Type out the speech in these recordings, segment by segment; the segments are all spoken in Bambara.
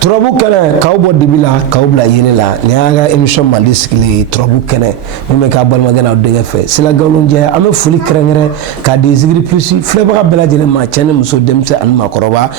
turabu kɛnɛ k'aw bɔ dibi la k'aw bila yini la ni y'a ka émission Mali sigilen turabu kɛnɛ min bɛ k'a balimakɛ n'aw denkɛ fɛ Sila Galonjɛ an bɛ foli kɛrɛnkɛrɛn k'a di Zigiri Plus filɛbaga bɛɛ lajɛlen ma cɛ ni muso denmisɛn ani maakɔrɔba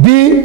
bi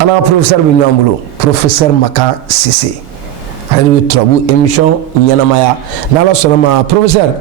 an n'a professeur bɛ ɲɔgɔn bolo professeur Makan Sise ale de bɛ turabu émission ɲɛnamaya n'Ala sɔnna ma professeur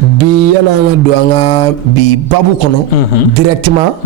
bi yan'an ka don an ka bi babu kɔnɔ directement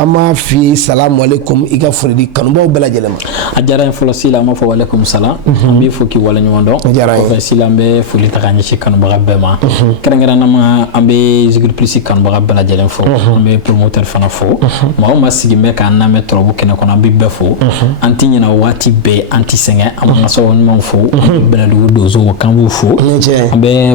an b'a f'i ye salamu aleykum i ka foli di kanubaw bɛɛ lajɛlen ma. A diyara n ye fɔlɔ Sila an b'a fɔ waleykum salam an b'i fo k'i waleɲuman dɔn o diyara n ye Sila an bɛ foli ta k'a ɲɛsin kanubaga bɛɛ ma kɛrɛnkɛrɛnnama an bɛ Zigiri Plus kanubaga bɛɛ lajɛlen fo an bɛ promoteur fana fo maa o maa sigilen bɛ k'an lamɛn turabu kɛnɛ kɔnɔ an bɛ bɛɛ fo an ti ɲinɛ waati bɛɛ an ti sɛgɛn an b'an ka sababu fo Bɛlɛdugu Dozo k'an b'u fo an bɛ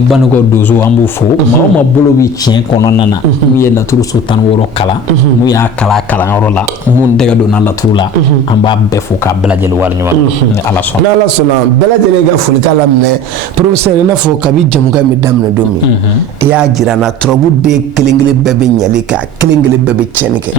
Banigɔ Dozo an b'u fo maa o maa bolo bɛ tiɲɛ kɔnɔna na n'u ye laturu so 16 kalan n'u y'a kalan kalanyɔrɔ la mun tɛgɛ donna laturu la an b'a bɛɛ fo k'a bɛɛ lajɛlen waleɲuman ni Ala sɔnna n'Ala sɔnna bɛɛ lajɛlen ka folikan laminɛ professeur i n'a fɔ kabi jamukan bɛ daminɛ don min i y'a jira n na turabu den kelen kelen bɛɛ bɛ ɲɛli kɛ a kelen kelen bɛɛ bɛ tiɲɛni kɛ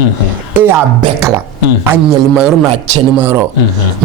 e y'a bɛɛ kalan a ɲɛlimayɔrɔ n'a tiɲɛnimayɔrɔ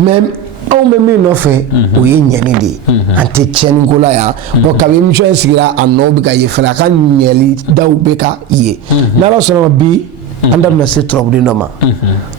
mais anw bɛ min nɔfɛ o ye ɲɛni de ye an tɛ tiɲɛni ko la yan bon kabi émission in sigira a nɔ bɛ ka ye fɛnɛ a ka ɲɛli daw bɛ ka ye n'Ala sɔnna ma bi an da bɛna se turabuden dɔ ma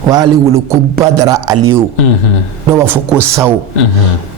o y'ale wele ko Badara Aliyu dɔw b'a fɔ ko Sawo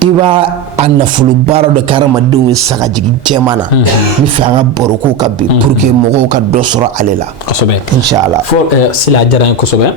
i b'a a nafolo baara dɔ kɛ hadamadenw ye sagajigi jɛman na n bɛ fɛ an ka baro k'o kan bi pour que mɔgɔw ka dɔ sɔrɔ ale la kosɛbɛ inshallah fɔ Sila a diyara n ye kosɛbɛ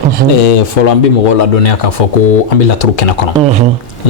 fɔlɔ an bɛ mɔgɔw ladɔnniya k'a fɔ ko an bɛ laturu kɛnɛ kɔnɔ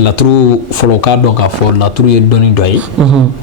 laturu fɔlɔ k'a dɔn k'a fɔ laturu ye dɔnni dɔ ye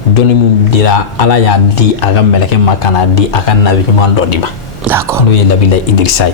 dɔnni min dira Ala y'a di a ka mɛlɛkɛ ma ka n'a di a ka nabi ɲuman dɔ di ma d'accord n'o ye Nabila Idirisa ye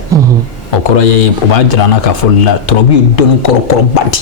o kɔrɔ ye o b'a jira an na k'a fɔ turabu ye dɔnni kɔrɔkɔrɔba di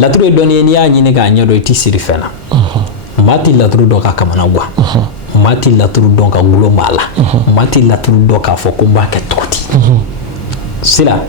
laturu ye dɔnni ye n'i y'a ɲini k'a ɲɛdɔn i tɛ siri fɛn na maa tɛ laturu dɔn ka kamana guwa maa tɛ laturu dɔn ka gulo maa la maa tɛ laturu dɔn k'a fɔ ko n b'a kɛ cogo di Sila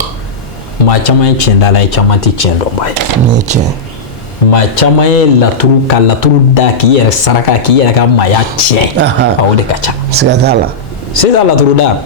maa caman ye tiɲɛ dala ye caman tɛ tiɲɛ dɔnba ye maa caman ye laturu ka laturu da k'i yɛrɛ saraka k'i yɛrɛ ka maaya tiɲɛ a o de ka ca siga t'a la sisan laturu da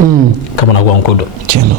kamana guwan ko dɔn tiɲɛ don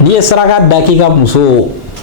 n'i ye saraka da k'i ka muso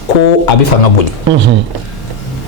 ko a bɛ fanga boli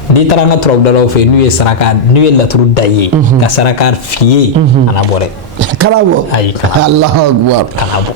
n'i taara an ka turabudalaw fɛ n'u ye laturu da ye ka saraka f'i ye kana bɔ dɛ kana bɔ ayi Allahu Akbar kana bɔ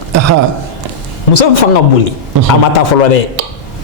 muso bɛ fanga boli a ma taa fɔlɔ dɛ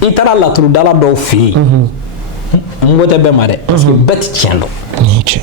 i taara laturu dala dɔw fɛ yen n ko tɛ bɛɛ ma dɛ parce que bɛɛ tɛ tiɲɛ dɔn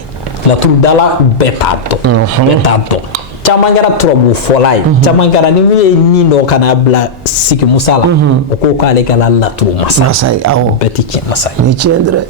laturu dala bɛɛ t'a dɔn bɛɛ t'a dɔn caman kɛra turabu fɔla ye caman kɛra ni min ye nin dɔ ka n'a bila Sigi Musa la o ko k'ale kɛra laturu masa ye awɔ bɛɛ tɛ tiɲɛ masa ye ni tiɲɛ dɛ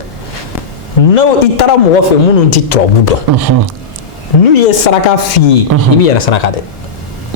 n'o i taara mɔgɔ fɛ minnu tɛ turabu dɔn n'u ye saraka f'i ye i b'i yɛrɛ saraka dɛ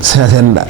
siga tɛ nin na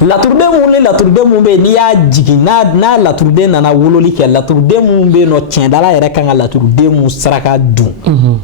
laturuden mun ni laturuden mun bɛ yen n'i y'a jigin n'a laturuden nana wololi kɛ laturuden mun bɛ yen nɔ tiɲɛdala yɛrɛ kan ka laturuden mun saraka dun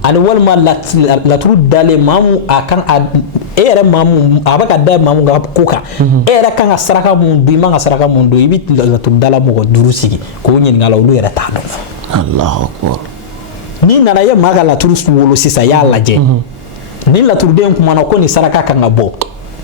ani walima laturu dalen maa mun a kan e yɛrɛ maa mun a bɛ ka da maa mun ka ko kan e yɛrɛ kan ka saraka mun dun i man ka saraka mun dun i bɛ laturudala mɔgɔ 5 sigi k'o ɲininka la olu yɛrɛ t'a dɔn Allahu Akbar n'i nana ye maa ka laturu wolo sisan i y'a lajɛ ni laturuden kumana ko nin saraka kan ka bɔ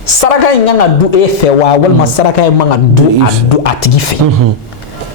saraka in kan ka du e fɛ wa walima saraka in man ka du a tigi fɛ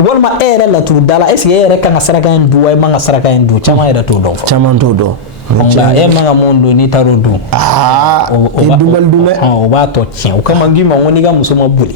walima e yɛrɛ laturu dala est ce que e yɛrɛ kan ka saraka in du wa e man ka saraka in du caman yɛrɛ t'o dɔn caman t'o dɔn nka e man ka mun dun n'i taar'o dun e dunbali dun dɛ o b'a tɔ tiɲɛ o kama n k'i ma ko n'i ka muso ma boli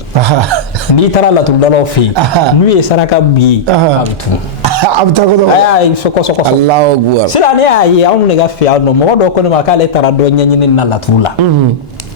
n'i taara laturu dalaw fɛ yen n'u ye saraka bi a bɛ tunu a bɛ taa kɔsɔ a y'a kɔsɔ Allahu Akbar sisan ne y'a ye anw de ka fɛ yan nɔ mɔgɔ dɔ ko ne ma k'ale taara dɔ ɲɛɲini na laturu la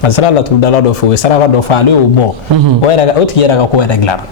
a sera laturu dala dɔ fɛ o ye saraka dɔ fɔ ale y'o bɔ o tigi yɛrɛ ka ko yɛrɛ dilara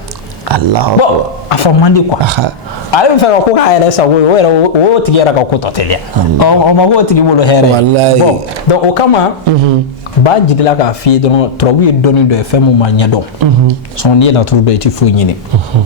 Allahu bon a fɔ man di quoi ale bɛ fɛ ka ko k'a yɛrɛ sago ye o tigi yɛrɛ ka ko tɔ teliya o ma k'o tigi bolo hɛrɛ ye bon donc o kama b'a jigila k'a f'i ye dɔrɔn turabu ye dɔnni dɔ ye fɛn mun ma ɲɛdɔn sɔn n'i ye laturu dɔn i tɛ foyi ɲini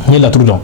n'i ye laturu dɔn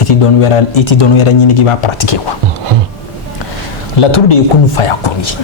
i tɛ dɔnni wɛrɛ ɲini k'i b'a pratiquer quoi laturu de ye kunu faya kunu ye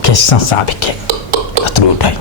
kɛ sisan sa a bɛ kɛ laturu da ye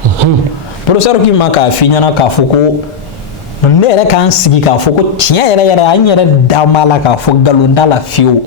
professeur k'i ma k'a f'i ɲɛna k'a fɔ ko ne yɛrɛ k'an sigi k'a fɔ ko tiɲɛ yɛrɛ yɛrɛ an yɛrɛ da b'a la k'a fɔ nkalon la fiyewu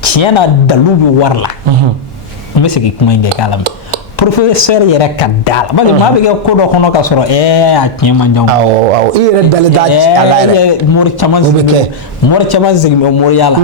tiɲɛ na dalu bɛ wari la n bɛ segin kuma in kɛ k'a lamɛn professeur yɛrɛ ka da la parce que maa bɛ kɛ ko dɔ kɔnɔ ka sɔrɔ a tiɲɛ man jan awɔ i yɛrɛ dalen t'a la yɛrɛ mori caman sigi bɛ moriya la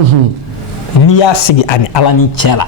n'i y'a sigi ani ala ni cɛ la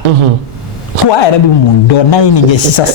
ko a yɛrɛ bɛ mun dɔn n'a ye nin kɛ sisan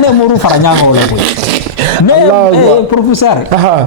ne ye moriw fara ɲɔgɔn kan o la koyi ne ye professeur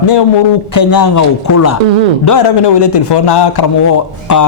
ne ye moriw kɛ ɲɔgɔn kan o ko la dɔw yɛrɛ bɛ ne wele téléphone na karamɔgɔ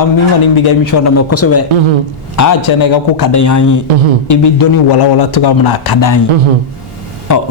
min kɔni bɛ kɛ émission lamɛn kosɛbɛ tiɲɛ na i ka ko ka di an ye i bɛ dɔnni walawala cogoya min na a ka di an ye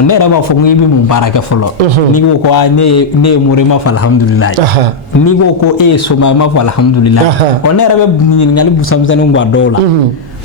ne yɛrɛ b'a fɔ ko i bɛ mun baara kɛ fɔlɔ n'i ko ko ne ye mori ma fɔ alihamudulilayi n'i ko ko e ye soma ma fɔ alihamudulilayi ne yɛrɛ bɛ ɲininkali busamisɛnninw b'a dɔw la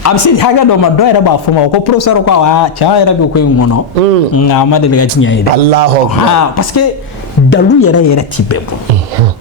a bɛ se hakɛ dɔ ma dɔw yɛrɛ b'a fɔ ma ko professeur ko cɛ yɛrɛ bɛ ko in kɔnɔ nka a ma deli ka tiɲɛ ye dɛ parce que dalu yɛrɛ ti bɛɛ bolo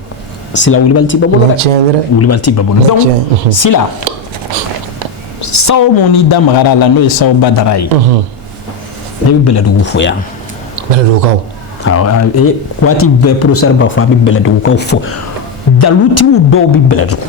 sila wulibali ti bɛɛ bolo dɛ wulibali ti bɛɛ bolo donc sila sawo mun ni da magara la n'o ye sawo badara ye ne bɛ bɛlɛdugu fo yan bɛlɛdugukaw waati bɛɛ professeur b'a fɔ a bɛ bɛlɛdugukaw fo dalutigiw dɔw bɛ bɛlɛdugu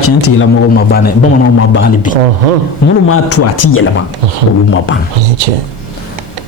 tiɲɛ tigilamɔgɔw ma ban dɛ bamananw ma ban hali bi minnu m'a to a ti yɛlɛma olu ma ban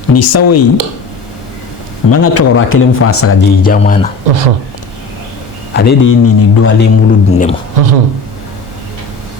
ni sawo ye n b'an ka cɛkɔrɔba kelen fɔ a sagajigi jama na ale de ye nin dɔgɔlen bolo dun ne ma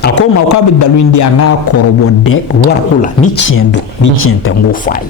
a ko ma k'a bɛ dalu in di a n'a kɔrɔbɔ dɛ wariko la ni tiɲɛ don ni tiɲɛ tɛ n k'o fɔ a ye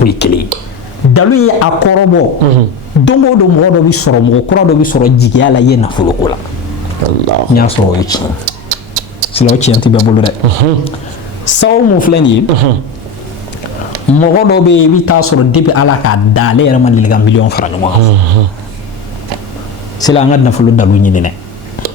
o ye kelen ye dalu in ye a kɔrɔbɔ don o don mɔgɔ dɔ bɛ sɔrɔ mɔgɔ kura dɔ bɛ sɔrɔ jigiya la i ye nafoloko la n y'a sɔrɔ o ye tiɲɛ sila o tiɲɛ tɛ bɛɛ bolo dɛ sawo mun filɛ nin ye mɔgɔ dɔ bɛ yen i bɛ taa sɔrɔ depuis ala k'a da ale yɛrɛ ma deli ka miliyɔn fara ɲɔgɔn kan sila an ka nafolo dalu ɲini dɛ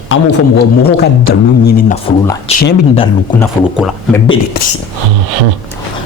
an b'o fɔ mɔgɔw ka dalu ɲini nafolo la tiɲɛ bɛ dalu nafoloko la mais bɛɛ de tɛ se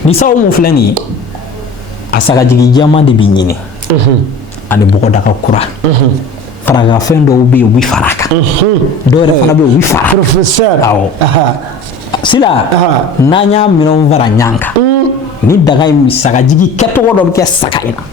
ni sawo mun filɛ nin ye a sagajigi jama de bɛ ɲini ani bɔgɔdaga kura faragafɛn dɔw bɛ yen u bɛ fara a kan dɔw yɛrɛ fana bɛ yen u bɛ fara professeur awɔ sila n'an y'a minɛnw fara ɲɔgɔn kan ni daga in sagajigi kɛcogo dɔ bɛ kɛ saga in na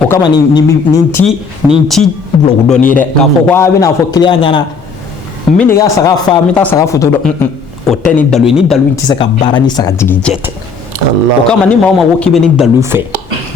o kama nin ti bulɔgu dɔɔni ye dɛ k'a fɔ ko a bɛna fɔ client ɲɛna n bɛ nin ka saga fa n bɛ taa saga photo dɔn o tɛ ni dalu ye ni dalu in tɛ se ka baara ni sagajigi jɛ tɛ o kama ni maa o maa ko k'i bɛ ni dalu fɛ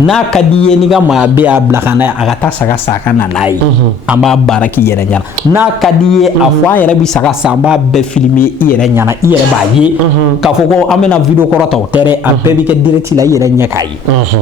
n'a ka di i ye n'i ka maa bɛ y'a bila ka n'a ye a ka taa saga san a ka na n'a ye an b'a baara k'i yɛrɛ ɲɛna n'a ka di i ye a fɔ an yɛrɛ bɛ saga san an b'a bɛɛ filmer i yɛrɛ ɲɛna i yɛrɛ b'a ye k'a fɔ ko an bɛna video kɔrɔ ta o tɛ dɛ a bɛɛ bɛ kɛ direct la i yɛrɛ ɲɛ k'a ye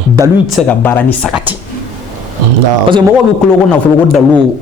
dalu in tɛ se ka baara ni saga tɛ parce que mɔgɔw bɛ kulo ko nafolo ko dalu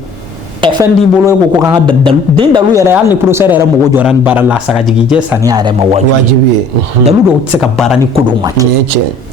fɛn t'i bolo ko kan ka den dalu yɛrɛ hali ni professeur yɛrɛ mɔgɔ jɔra ni baara la sagajigijɛ saniya yɛrɛ ma wajibi ye dalu dɔw tɛ se ka baara ni ko dɔw ma kɛ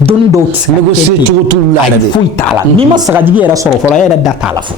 dɔnni dɔw tɛ se ka négocier cogo t'u la yɛrɛ foyi t'a la n'i ma sagajigi yɛrɛ sɔrɔ fɔlɔ e yɛrɛ da t'a la fo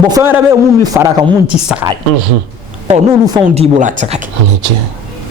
bon fɛn wɛrɛ bɛ yen mun bɛ fara kan mun tɛ saga ye n'olu fɛnw t'i bolo a tɛ se ka kɛ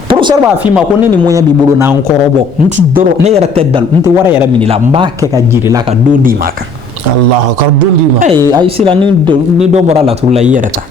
professeur b'a f'i ma ko ne ni moyen b'i bolo n'an kɔrɔbɔ n tɛ dɔrɔn ne yɛrɛ tɛ dalu n tɛ wari yɛrɛ minɛ la n b'a kɛ ka jiri la ka don d'i ma kan Allah ka don d'i ma ayi sila ni dɔ bɔra laturu la i yɛrɛ ta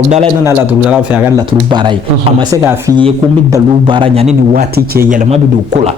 dala nana laturu dala fɛ a ka laturu baara ye a ma se k'a f'i ye ko n bɛ dalu baara ɲani ni waati cɛ yɛlɛma bɛ don ko la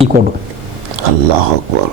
i kɔ dɔn Allahu akbar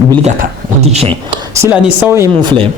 wuli ka taa o tɛ tiɲɛ sila ni sawo ye mun filɛ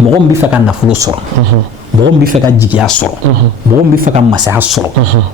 mɔgɔ min bɛ fɛ ka nafolo sɔrɔ mɔgɔ min bɛ fɛ ka jigiya sɔrɔ mɔgɔ min bɛ fɛ ka masaya sɔrɔ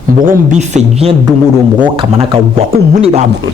mɔgɔ min bɛ fɛ diɲɛ don o don mɔgɔw kamana ka wa ko mun de b'a bolo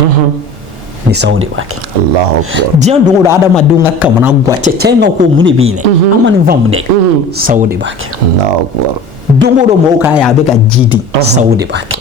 ni sawo de b'a kɛ Allahu akbar diɲɛ don o don adamadenw ka kamana guwa cɛ in ka ko mun de bɛ yen dɛ an ma nin faamu dɛ sawo de b'a kɛ Allahu akbar don o don mɔgɔw k'a ye a bɛ ka ji di sawo de b'a kɛ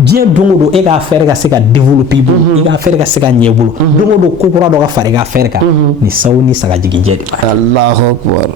diɲɛ don o don e ka fɛɛrɛ ka se ka développer i bolo i ka fɛɛrɛ ka se ka ɲɛ i bolo don o don ko kura dɔ ka fara i ka fɛɛrɛ kan ni sawo ni sagajigijɛ de b'a kɛ Allahu akbar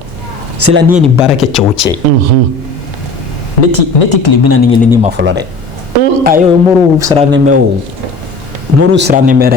sila n'i ye nin baara kɛ cɛ o cɛ ne tɛ tile 41 ni ma fɔlɔ dɛ ayo moriw sirannen bɛ o moriw sirannen bɛ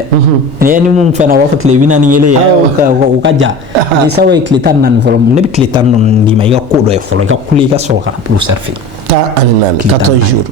dɛ ni mun fɛn na u b'a fɔ tile 41 o ka ja ni sawo ye tile 14 fɔlɔ ne bɛ tile 14 d'i ma i ka ko dɔ ye fɔlɔ i ka kule i ka sɔrɔ ka na professeur fɛ yen 14 jours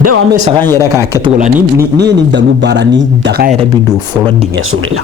dɛw an bɛ saga in yɛrɛ k'a kɛcogo la ni ye nin dalu baara ni daga yɛrɛ bɛ don fɔlɔ dingɛso de la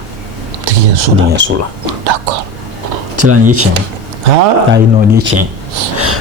dingɛso la d'accord sila nin ye tiɲɛ ayi non nin ye tiɲɛ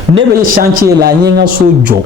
ne bɛ chantier la n ye n ka so jɔ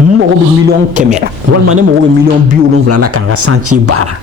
n mago bɛ miliyɔn 100 la walima ne mago bɛ miliyɔn 70 la k'an ka chantier baara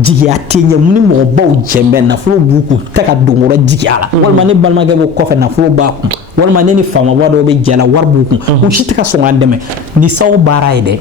jigiya tɛ ɲɛ mun ni mɔgɔbaw jɛnbɛ nafolo b'u kun tɛ ka don kɔrɔ jigiya la walima ne balimakɛ bɛ kɔfɛ nafolo b'a kun walima ne ni faamaba dɔ bɛ jɛla wari b'u kun u si tɛ ka sɔn k'an dɛmɛ ni sawo baara ye dɛ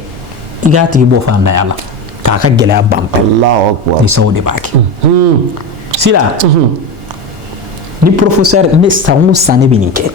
i k'a tigi bɔ fantanya la k'a ka gɛlɛya ban pewu ni sawo de b'a kɛ sira ni professeur ne san o san ne bɛ nin kɛ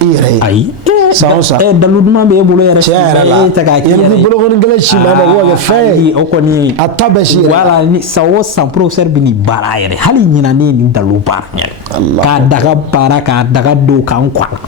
i yɛrɛ ye ayi san o san dalu duman bɛ e bolo yɛrɛ tiɲɛ yɛrɛ la e tɛ k'a kɛ yɛrɛ ni bolokɔni kelen si ma ma k'o kɛ fɛn ye o kɔni a ta bɛɛ si yɛrɛ wala ni san o san professeur bɛ nin baara yɛrɛ hali ɲinan ne ye nin dalu baara yɛrɛ k'a daga baara k'a daga don k'an kɔ a la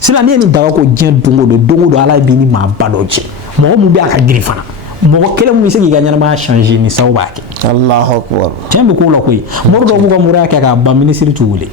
sisan ne ye nin daga ko diɲɛ don o don ala bɛ ni maa ba dɔ cɛ mɔgɔ min bɛ a ka girin fana mɔgɔ kelen min bɛ se k'i ka ɲɛnamaya changer ni sawo b'a kɛ Allahu akbar tiɲɛ bɛ k'o la koyi mɔgɔ dɔw b'u ka moriya kɛ k'a ban minisiri t'u wele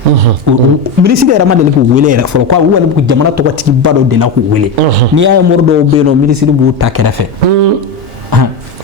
minisiri yɛrɛ ma deli k'u wele yɛrɛ fɔlɔ ko u kɔni jamana tɔgɔtigiba dɔ delila k'u wele n'i y'a ye mɔgɔ dɔw bɛ yen nɔ minisiri b'u ta kɛrɛfɛ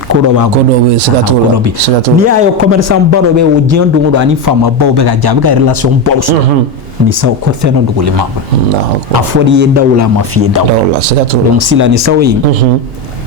ko dɔ b'a ko dɔw bɛ yen siga t'o la n'i y'a ye commerçant ba dɔ bɛ yen o diɲɛ don o don ani faamabaw bɛ ka jɛ a bɛ ka relation baw sɔrɔ ni sawo ko fɛn dɔ dogolen b'a bolo a fɔra i ye daw la a ma f'i ye daw la siga t'o la donc sisan ni sawo in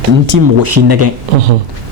n ti mɔgɔ si nɛgɛn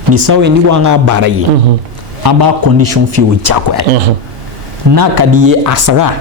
ni sawo in n'i ko an k'a baara ye an b'a condition f'i ye o diyagoya n'a ka di ye a saga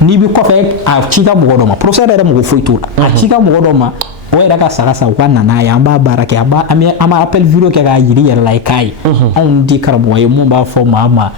n'i bɛ kɔfɛ a ci ka mɔgɔ dɔ ma professeur yɛrɛ mɔgɔ foyi t'o la a ci ka mɔgɔ dɔ ma o yɛrɛ ka saga sa u ka na n'a ye an b'a baara kɛ an b'a appel vidéo kɛ k'a jira i yɛrɛ la i k'a ye anw di karamɔgɔ ye mun b'a fɔ maa ma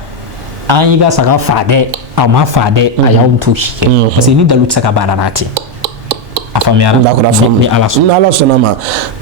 an y'i ka saga faa dɛ a ma faa dɛ a y'aw t'o si kɛ parce que ni dalu tɛ se ka baara n'a ten a faamuyara ni ala sɔnna ma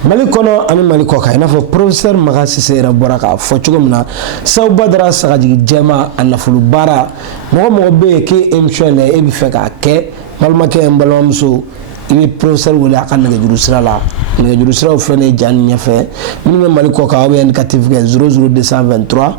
Mali kɔnɔ ani Mali kɔ kan i n'a fɔ professeur Makan Sise yɛrɛ bɔra k'a fɔ cogo min na Sawo Badara sagajigi jɛma a nafolo baara mɔgɔ mɔgɔ bɛ yen k'e émission lajɛ e bɛ fɛ k'a kɛ balimakɛ n balimamuso i bɛ professeur wele a ka nɛgɛjuru sira la nɛgɛjuru siraw fɛnɛ ye ja ni ɲɛfɛ minnu bɛ Mali kɔ kan aw bɛ indicatif kɛ 00223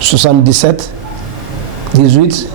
77 18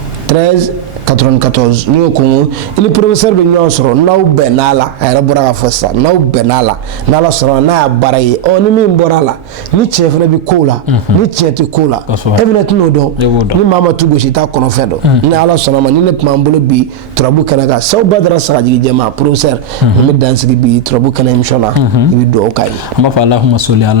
13 94 n'o Congo il professeur bɛ ɲɔgɔn sɔrɔ n'aw bɛnn'a la a yɛrɛ bɔra k'a fɔ sisan n'aw bɛnn'a la n'Ala sɔnna n'a y'a baara ye ni min bɔra a la ni tiɲɛ fana bɛ ko la ni tiɲɛ tɛ ko la e fana tɛn'o dɔn ni maa ma tu gosi i t'a kɔnɔfɛn dɔn ni Ala sɔnna ma ni ne tun b'an bolo bi turabu kɛnɛ kan Sawo Badara sagajigi jɛma professeur n bɛ dansigi bi turabu kɛnɛ émission na i bɛ dugawu k'a ye an b'a fɔ Allahumma solli ala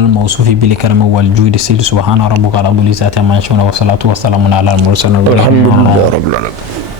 al-mawsufi bil karami wal judi sayyidi subhana rabbika rabbil izzati amma yasifun wa salatu wa salamun ala al-mursalin alhamdulillahi rabbil alamin